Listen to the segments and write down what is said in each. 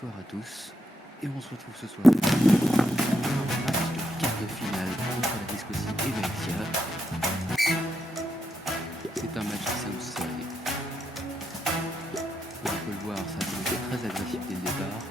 bonsoir à tous, et on se retrouve ce soir pour un match de quart de finale entre la Descosie et Valentia. C'est un match qui s'annonce serré. Comme on peut le voir, ça a commencé très agressif dès le départ.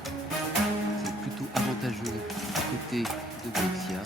C'est plutôt avantageux du côté de Valentia,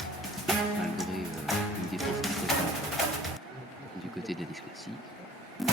malgré une défense qui se prépare du côté de la Descosie. On va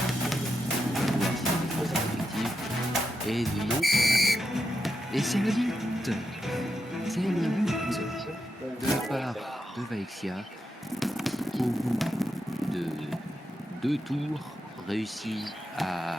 voir si la défense est effective. Et non. Et c'est le but. C'est le but de la part de Vaexia qui, au bout de 2 tours, réussit à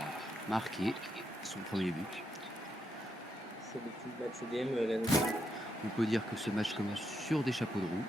marquer son premier but. C'est le petit match game là-dessus. On peut dire que ce match commence sur des chapeaux de roue.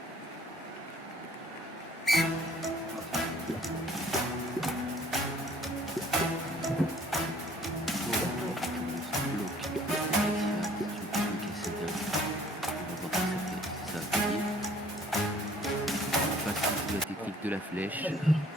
De la flèche.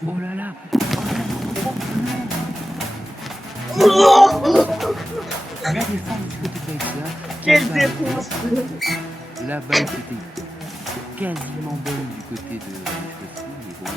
Oh là là. La défense du côté de Vaexia. Quelle défense! La balle était quasiment bonne du côté de Vaexia, mais bon,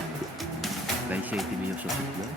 Vaexia était meilleur sur ce coup-là.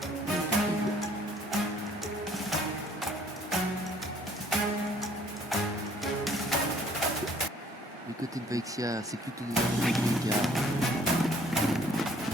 Du côté de Vaexia, c'est plutôt des avantages car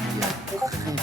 il y a très peu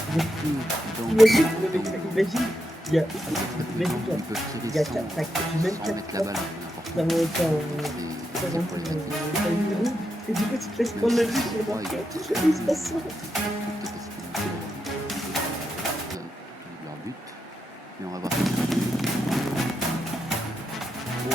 Imagine, il y a. Imagine-toi, ils peuvent Il y a tirer sans mettre la balle n'importe dans où. et du coup, tu te laisses prendre le but sur le leur but. Et on va voir. Oh,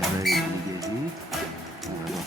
la balle est dégagée. On va voir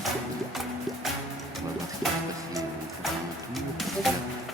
ce qui va se passer au prochain tour.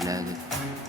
La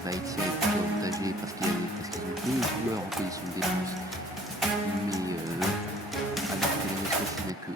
Vaexia est plutôt avantagée parce qu'ils ont 2 joueurs en position de défense. Mais alors que la Nescossi n'a que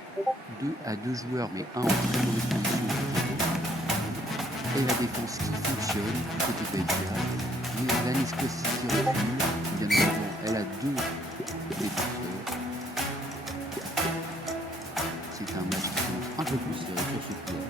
2 joueurs, mais un en très mauvaise position. Et la défense qui fonctionne du côté de Vaexia. Mais la Nescossi qui recule, bien évidemment, elle a 2 défenseurs. C'est un match qui commence un peu plus serré sur ce coup-là,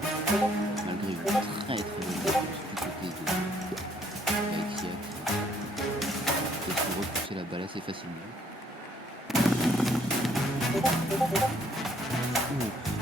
malgré une très bonne défense du côté de Vaexia qui se repousser la balle assez facilement.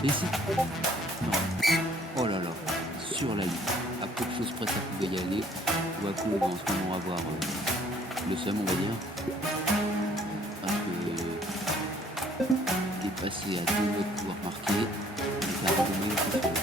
Et c'est... Non. Oh là là, sur la ligne. À peu de choses près, ça pouvait y aller. Waku va en ce moment avoir le seum, on va dire. Parce que il est passé à 2 mois de pouvoir marquer. Il a redonné le coup sur le but.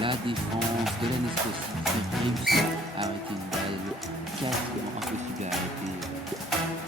La défense de la Nescossi qui réussit à arrêter une balle quasiment impossible à arrêter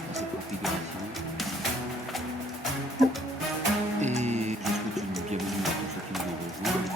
dans cette configuration. Et je souhaite une bienvenue à tous ceux qui nous ont rejoints.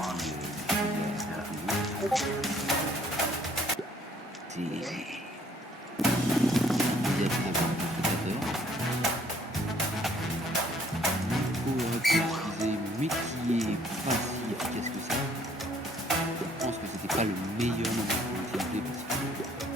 Mais qui est pas si efficace que ça. Je pense que c'était pas le meilleur moment pour l'utiliser parce que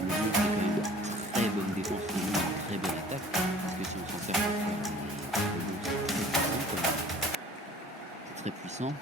le mieux c'est quand même une très bonne défense et une très belle attaque. Parce que si on s'en sert pour faire c'est très puissant.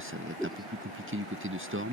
Ça va être un peu plus compliqué du côté de Storm.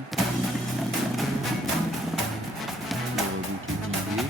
Donc utilisé.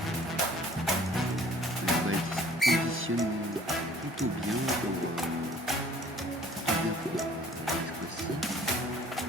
La balle qui se positionne plutôt bien pour Nescossi.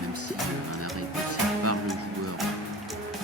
Même si un arrêt est possible par le joueur,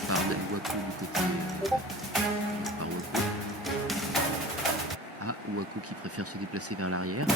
par Waku du côté par Waku. Ah, Waku qui préfère se déplacer vers l'arrière.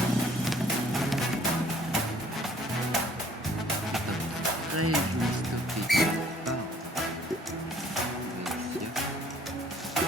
Très joli stop et par Vaexia. Très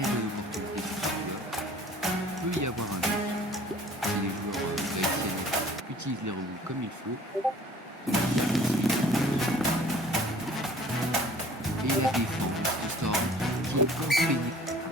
bonne opportunité sur ce joueur. Il peut y avoir un but si les joueurs Vaexiens utilise les rebonds comme il faut. Et la défense de Storm qui est enchaînée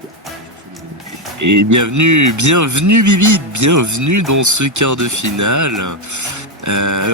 sur son match. Et bienvenue Bibi, bienvenue dans ce quart de finale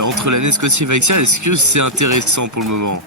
entre la Nesquacy et Vaixia. Est-ce que c'est intéressant pour le moment?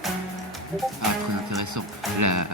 Ah, très intéressant. Là,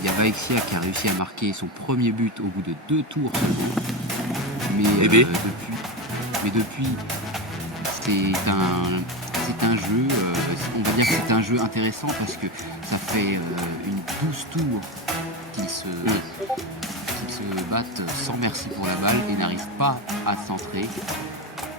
il y a Vaixia qui a réussi à marquer son premier but au bout de 2 tours seulement. Mais depuis, c'est un jeu, on va dire que c'est un jeu intéressant parce que ça fait une 12 tours qu'ils se battent sans merci pour la balle et n'arrivent pas à centrer.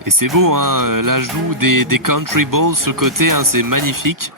Et c'est beau, hein, l'ajout des country balls sur le côté, hein, c'est magnifique.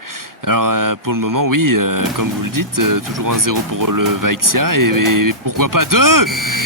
Alors pour le moment, oui, comme vous le dites, toujours 1-0 pour le Vaixia et pourquoi pas 2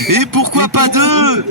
Et pourquoi pas 2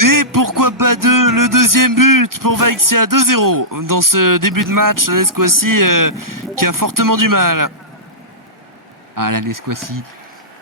Et pourquoi pas 2 Le deuxième but pour Vaixia, 2-0 dans ce début de match. La Nesquacy qui a fortement du mal. Ah, la Nesquacy,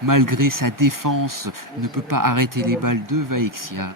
malgré sa défense, ne peut pas arrêter les balles de Vaixia.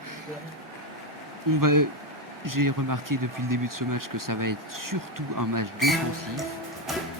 J'ai remarqué depuis le début de ce match que ça va être surtout un match défensif,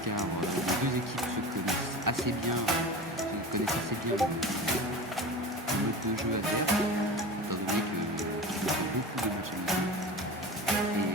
car les deux équipes se connaissent assez bien le mode de jeu adverse, étant donné qu'il y a beaucoup de matchs amicaux. Et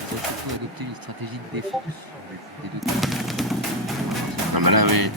il faut surtout adopter une stratégie de défense des deux équipes. Ah bah là, oui.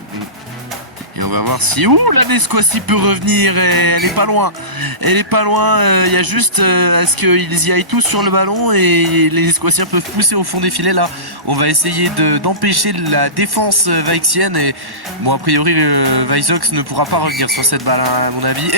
Et on va voir si la Nesquacy peut revenir. Et elle est pas loin. Elle est pas loin. Il y a juste à ce qu'ils y aillent tous sur le ballon et les Nesquaciens peuvent pousser au fond des filets. Là, on va essayer d'empêcher la défense vaixienne. Et bon, a priori, le Vaizox ne pourra pas revenir sur cette balle, à mon avis.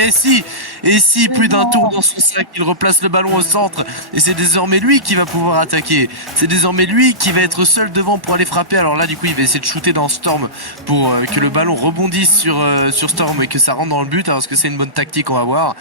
Et si plus d'un tour dans son sac, il replace le ballon au centre. Et c'est désormais lui qui va pouvoir attaquer. C'est désormais lui qui va être seul devant pour aller frapper. Alors là, du coup, il va essayer de shooter dans Storm pour que le ballon rebondisse sur Storm et que ça rentre dans le but. Alors est-ce que c'est une bonne tactique? On va voir.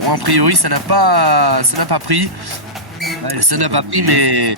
Bon, a priori ça n'a pas pris. Ça n'a pas pris, mais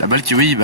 la balle qui oui,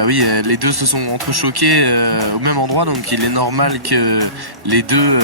les deux se sont entrechoqués au même endroit, donc il est normal que les deux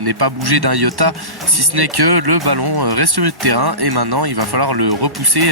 n'aient pas bougé d'un iota, si ce n'est que le ballon reste au milieu de terrain. Et maintenant il va falloir le repousser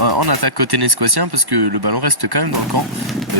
en attaque côté nesquacien parce que le ballon reste quand même dans le camp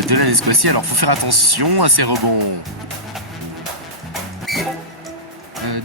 de la Nesquacy. Alors faut faire attention à ces rebonds.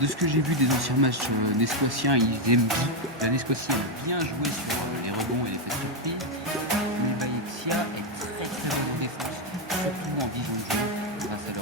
De ce que j'ai vu des anciens matchs nesquaciens, ils aiment bien. La Nesquacy aime bien jouer sur les rebonds et les faits surprises. Le Vaixia est très très bon en défense, surtout en vision de jeu, grâce à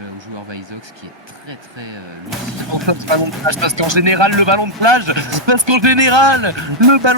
leur joueur Vaizox qui est très très lancé. Parce qu'en général le ballon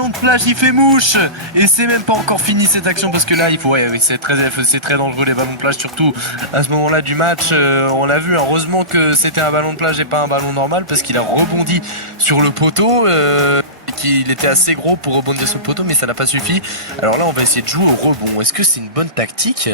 de plage il fait mouche et c'est même pas encore fini cette action parce que là il faut c'est très dangereux les ballons de plage, surtout à ce moment là du match. On l'a vu, heureusement que c'était un ballon de plage et pas un ballon normal parce qu'il a rebondi sur le poteau. Il était assez gros pour rebondir sur le poteau, mais ça n'a pas suffi. Alors là on va essayer de jouer au rebond. Est-ce que c'est une bonne tactique?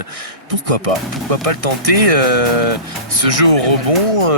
Pourquoi pas le tenter, ce jeu au rebond.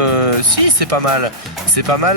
Si, c'est pas mal,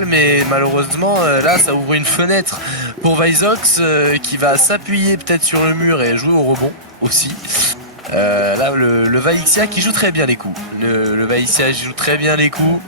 mais malheureusement là ça ouvre une fenêtre pour Vaizox qui va s'appuyer peut-être sur le mur et jouer au rebond aussi. Là le Vaixia qui joue très bien les coups. Le Vaixia joue très bien les coups.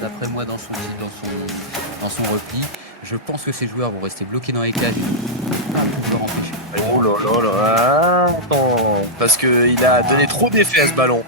D'après moi, dans son repli, je pense que ces joueurs vont rester bloqués dans les cages et pas pouvoir empêcher. Oh là là, attends, parce qu'il a donné trop d'effets à ce ballon.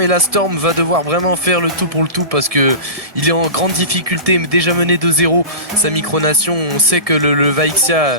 Et la Storm va devoir vraiment faire le tout pour le tout parce que il est en grande difficulté, mais déjà mené 2-0. Sa micronation, on sait que le Vaixia,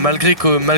malgré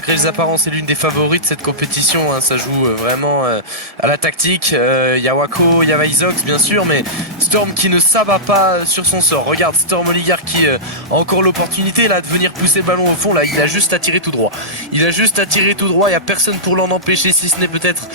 les apparences, est l'une des favorites de cette compétition. Hein, ça joue vraiment à la tactique. Il y a Wako, il y a Vaizox bien sûr, mais Storm qui ne s'abat pas sur son sort. Regarde Storm Oligar qui a encore l'opportunité là de venir pousser le ballon au fond. Là, il a juste à tirer tout droit. Il n'y a personne pour l'en empêcher, si ce n'est peut-être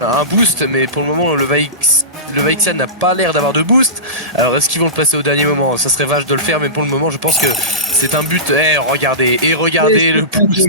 un boost, mais pour le moment le Vaixia n'a pas l'air d'avoir de boost. Alors est-ce qu'ils vont le passer au dernier moment? Ça serait vache de le faire, mais pour le moment je pense que c'est un but. Regardez le boost.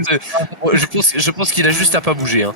Je pense qu'il a juste à pas bouger, hein.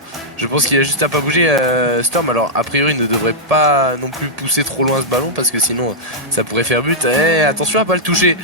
Storm, alors a priori ne devrait pas non plus pousser trop loin ce ballon parce que sinon ça pourrait faire but. Attention à pas le toucher,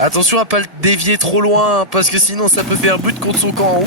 attention à pas le dévier trop loin parce que sinon ça peut faire but contre son camp.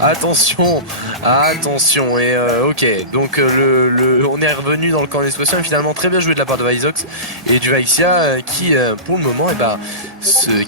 Attention Attention, et ok, donc on est revenu dans le camp escocien, finalement très bien joué de la part de Vizox et du Vaixia qui pour le moment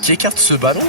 qui écarte ce ballon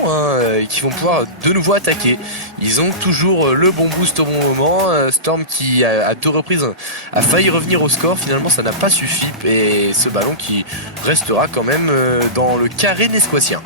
et qui vont pouvoir de nouveau attaquer. Ils ont toujours le bon boost au bon moment. Storm qui à 2 reprises a failli revenir au score, finalement ça n'a pas suffi et ce ballon qui restera quand même dans le carré nesquoitien.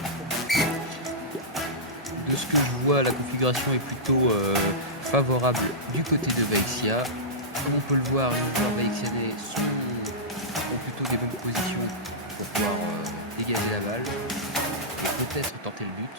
De ce que je vois, la configuration est plutôt favorable du côté de Vaixia. Comme on peut le voir, les joueurs vaixianais ont plutôt des bonnes positions pour pouvoir dégager la balle et peut-être tenter le but.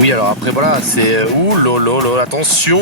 Oui, alors après voilà, c'est ouh lolo, attention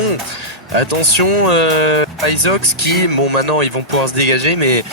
Isox qui maintenant ils vont pouvoir se dégager, mais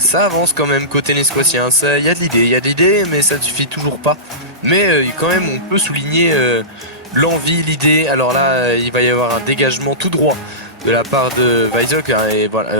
ça avance quand même côté nesquoitien. Il y a de l'idée, mais ça ne suffit toujours pas. Mais quand même on peut souligner l'envie, l'idée. Alors là il va y avoir un dégagement tout droit de la part de Vizox et voilà,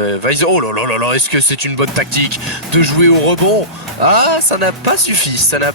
oh là là, est-ce que c'est une bonne tactique de jouer au rebond? Ah, ça n'a pas suffi, ça a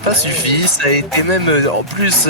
été même en plus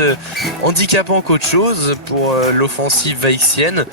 handicapant qu'autre chose pour l'offensive vaixienne.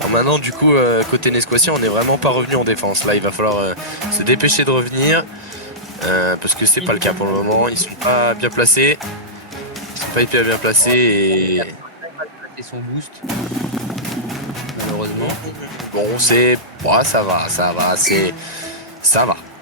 Alors maintenant du coup côté nesquoitien on n'est vraiment pas revenu en défense, là il va falloir se dépêcher de revenir parce que c'est pas le cas pour le moment, ils sont pas bien placés, et son boost, malheureusement. Bon, ça va.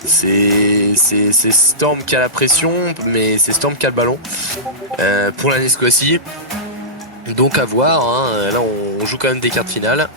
C'est Storm qui a la pression, mais c'est Storm qui a le ballon pour la Nesquoisie. Donc à voir, hein. Là on joue quand même des cartes finales.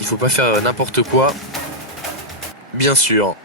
Il faut pas faire n'importe quoi. Bien sûr.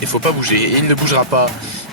Il faut pas bouger, et il ne bougera pas.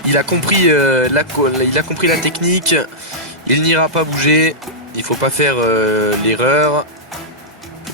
Il a compris la technique. Il n'ira pas bouger. Il faut pas faire l'erreur.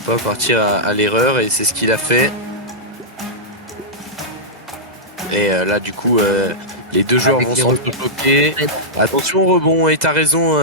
Pas partir à l'erreur, et c'est ce qu'il a fait. Et là du coup les deux joueurs vont s'entrebloquer. Attention au rebond, et t'as raison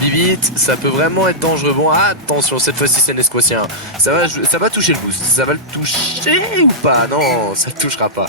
Bibit, ça peut vraiment être dangereux. Bon, attention, cette fois-ci c'est nesquoitien. Ça va toucher le boost. Ça va le toucher ou pas? Non, ça le touchera pas.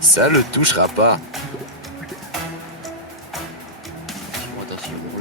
Ça le touchera pas.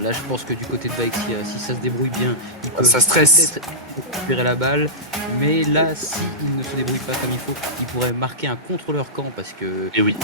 Là, je pense que du côté de Vaixia, si ça se débrouille bien, il peut ça stresse. récupérer la balle. Mais là, s'il ne se débrouille pas comme il faut, il pourrait marquer un contre leur camp parce que. Et oui.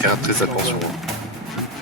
Faire très attention.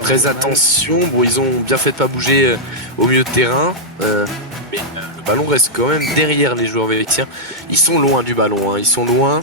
Très attention. Bon, ils ont bien fait de pas bouger au milieu de terrain, mais le ballon reste quand même derrière les joueurs vaixiens. Ils sont loin du ballon, hein. Ils sont loin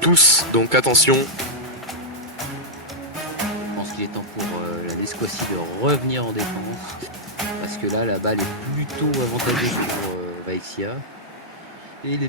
tous. Donc attention. Il est temps pour la Nesquoisie de revenir en défense parce que là la balle est plutôt avantageuse pour Vaixia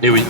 et oui.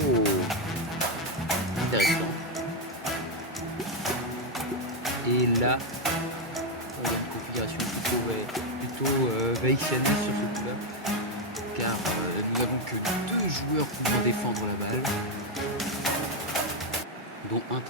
Oh, intéressant. Et là on a une configuration plutôt vaixianaise sur ce coup-là, car nous avons que 2 joueurs pouvant défendre la balle.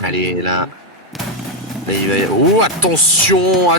Allez, là il va y avoir... Oh, attention à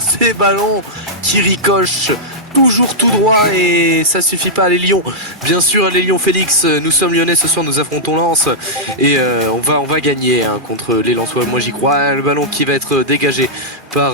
ces ballons qui ricochent toujours tout droit, et ça suffit pas. Les Lions, bien sûr, les Lions Félix, nous sommes lyonnais ce soir, nous affrontons Lens et on va gagner contre les Lensois, moi j'y crois. Le ballon qui va être dégagé par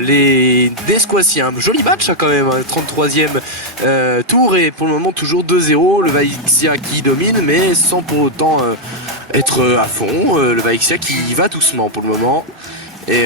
les Nesquoitiens. Joli match quand même, 33e tour, et pour le moment toujours 2-0, le Vaixia qui domine mais sans pour autant être à fond. Le Vaixia qui va doucement pour le moment, et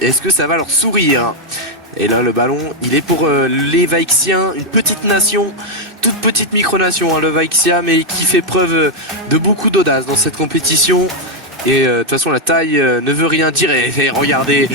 est-ce que ça va leur sourire? Et là le ballon il est pour les Vaixiens, une petite nation, toute petite micronation, hein, le Vaixia, mais qui fait preuve de beaucoup d'audace dans cette compétition. Et de toute façon la taille ne veut rien dire, et regardez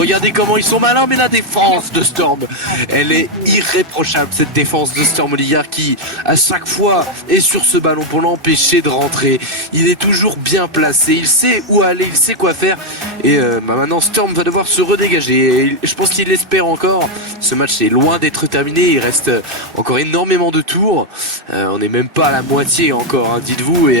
comment ils sont malins. Mais la défense de Storm, elle est irréprochable, cette défense de Storm Oligard, qui à chaque fois est sur ce ballon pour l'empêcher de rentrer. Il est toujours bien placé, il sait où aller, il sait quoi faire, et maintenant Storm va devoir se redégager, et je pense qu'il l'espère encore. Ce match est loin d'être terminé, il reste encore énormément de tours, on n'est même pas à la moitié encore, hein, dites-vous, et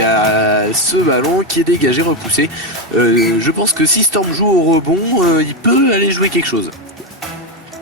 à ce ballon qui est dégagé, repoussé. Je pense que si Storm joue au rebond, il peut aller jouer quelque chose.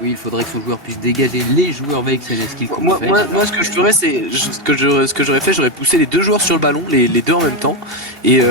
Oui, il faudrait que son joueur puisse dégager les joueurs Vaxianais qu'il faut Moi, faire. ce que je ferais, c'est ce que j'aurais fait, j'aurais poussé les deux joueurs sur le ballon, les deux en même temps, et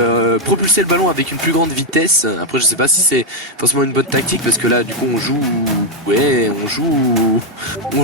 propulser le ballon avec une plus grande vitesse. Après, je sais pas si c'est forcément une bonne tactique, parce que là, du coup, on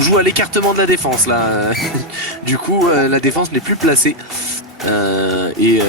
joue à l'écartement de la défense là. Du coup, la défense n'est plus placée. Et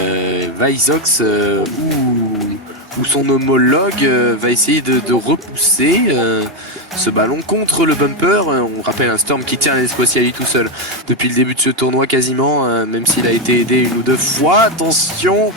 Vaizox ou son homologue va essayer de repousser ce ballon contre le bumper. On rappelle un Storm qui tient l'Esquaciali tout seul depuis le début de ce tournoi quasiment, même s'il a été aidé une ou deux fois. Attention,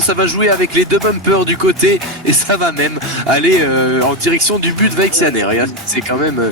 ça va jouer avec les deux bumpers du côté et ça va même aller en direction du but Vaxianais. Regarde, c'est quand même...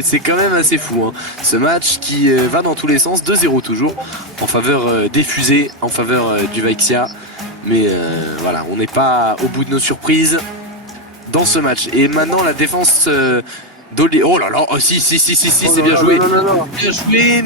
c'est quand même assez fou hein. Ce match qui va dans tous les sens, 2-0 toujours en faveur des fusées, en faveur du Vaixia. Mais voilà, on n'est pas au bout de nos surprises dans ce match. Et maintenant la défense d'Olé. Oh là là, oh si, c'est bien joué. Bien joué,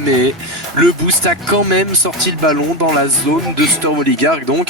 mais le boost a quand même sorti le ballon dans la zone de Storm Oligarch. Donc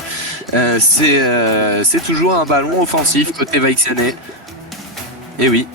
c'est toujours un ballon offensif côté Vaxianais. Et oui.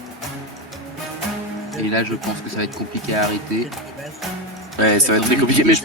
Et là, je pense que ça va être compliqué à arrêter. Ouais, ça va être très compliqué, mais je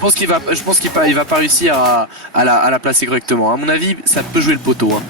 pense qu'il va pas réussir à la placer correctement. À mon avis, ça peut jouer le poteau. Hein.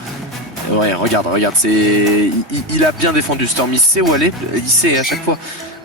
Ouais, regarde, il a bien défendu Storm. Il sait où aller, il sait à chaque fois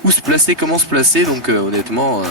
où se placer, comment se placer. Donc honnêtement,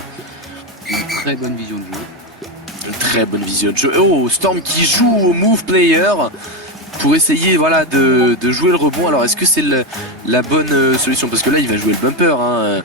une très bonne vision de jeu. Une très bonne vision de jeu. Oh, Storm qui joue au move player pour essayer voilà de jouer le rebond. Alors est-ce que c'est la bonne solution, parce que là il va jouer le bumper hein.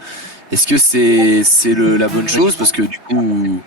Est-ce que c'est la bonne chose, parce que du coup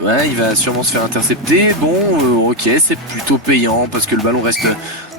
ouais, il va sûrement se faire intercepter. Bon ok, c'est plutôt payant parce que le ballon reste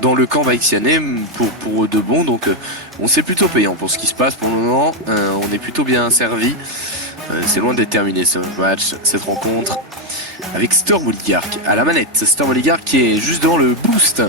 dans le camp Vaxianais pour de bon, donc on c'est plutôt payant pour ce qui se passe pour le moment. On est plutôt bien servi. C'est loin d'être terminé ce match, cette rencontre, avec Storm Oligarch à la manette. Storm Oligarch qui est juste devant le boost.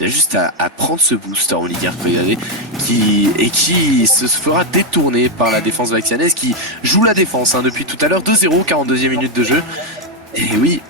Il a juste à prendre ce boost, Storm Oligarch, regardez, qui se fera détourner par la défense vaxianaise qui joue la défense hein, depuis tout à l'heure. 2-0, 42e minute de jeu. Et oui.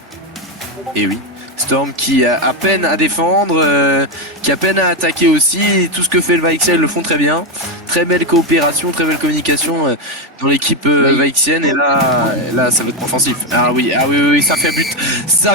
Storm qui a peine à défendre, qui a peine à attaquer aussi, et tout ce que fait le Vaixia, ils le font très bien. Très belle coopération, très belle communication dans l'équipe vaixienne, et là ça va être offensif. Ah oui, ça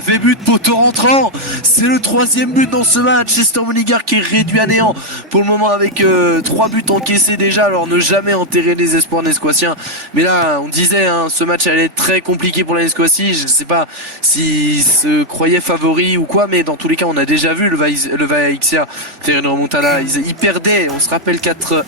fait but, poteau rentrant. C'est le 3e but dans ce match. C'est Storm Oligarch qui est réduit à néant pour le moment avec 3 buts encaissés déjà. Alors ne jamais enterrer les espoirs nesquaciens. Mais là on disait hein, ce match allait être très compliqué pour la Nesquacie. Je ne sais pas s'ils se croyaient favoris ou quoi, mais dans tous les cas on a déjà vu le Vaixia faire une remontada. Ils perdaient, on se rappelle 4-1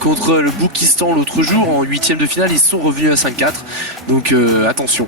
contre le Boukistan l'autre jour en 8e de finale. Ils sont revenus à 5-4. Donc attention,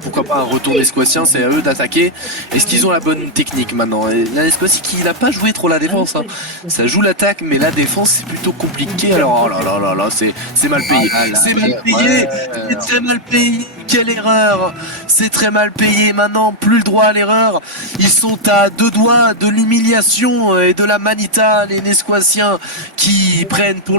pourquoi pas un retour nesquacien, c'est à eux d'attaquer. Est-ce qu'ils ont la bonne technique maintenant? La Nesquacie qui n'a pas joué trop la défense hein. Ça joue l'attaque, mais la défense c'est plutôt compliqué. Alors oh là, c'est mal payé. C'est mal payé, c'est très mal payé. Quelle erreur! C'est très mal payé maintenant, plus le droit à l'erreur. Ils sont à 2 doigts de l'humiliation et de la manita, les Nesquaciens qui prennent pour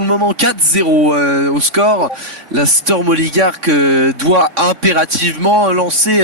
le moment 4-0 au score. La Storm Oligarch doit impérativement lancer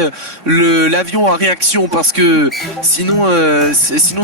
l'avion à réaction, parce que sinon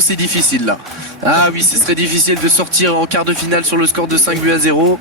c'est difficile là. Ah oui, ce serait difficile de sortir en quart de finale sur le score de 5-0.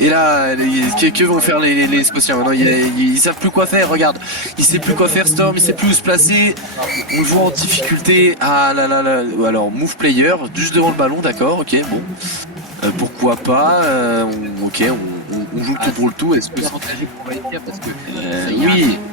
Et là, que vont faire les Nesquaciens maintenant? Ils savent plus quoi faire. Regarde, il sait plus quoi faire Storm, il sait plus où se placer. On le voit en difficulté. Ah là là là. Alors move player, juste devant le ballon, d'accord, ok, bon. Pourquoi pas, ok, on joue le tout pour le tout. Est-ce que parce que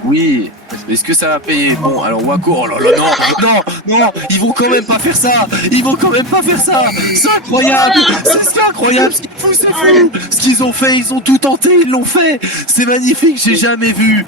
oui, mais est-ce que ça va payer? Bon, alors Wako, oh là là, non, ils vont quand même pas faire ça. C'est incroyable, c'est incroyable ce qu'ils font, c'est fou. Ce qu'ils ont fait, ils ont tout tenté, ils l'ont fait. C'est magnifique, j'ai jamais vu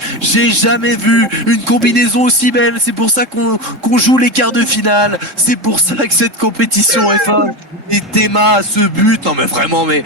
une combinaison aussi belle. C'est pour ça qu'on joue les quarts de finale. C'est pour ça que cette compétition est folle. Et Théma, ce but, non mais vraiment, mais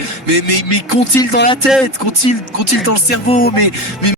qu'ont-ils dans la tête, qu'ont-ils dans le cerveau, mais